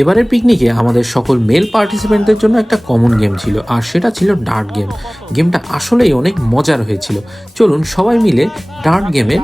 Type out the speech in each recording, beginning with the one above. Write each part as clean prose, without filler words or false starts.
এবারের পিকনিকে আমাদের সকল মেল পার্টিসিপেন্টদের জন্য একটা কমন গেম ছিল, আর সেটা ছিল ডার্ট গেম। গেমটা আসলেই অনেক মজার হয়েছিল। চলুন সবাই মিলে ডার্ট গেমের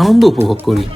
আনন্দ উপভোগ করি।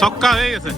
ছক্কা হয়ে গেছে।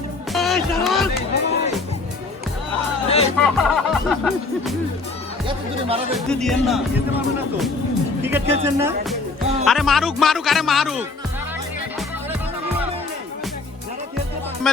আরে মারুক মারুক, আরে মারুক।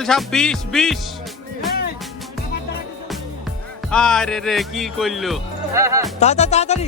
সব 20 আরে রে কি করলো। তাড়াতাড়ি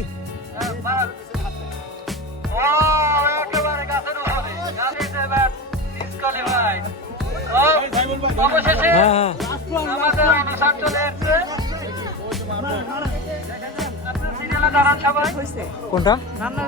কোনটা?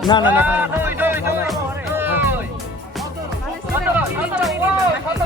না না না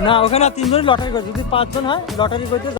না, ওখানে 3 জনই লটারি করছে। যদি 5 জন হয় লটারি করতে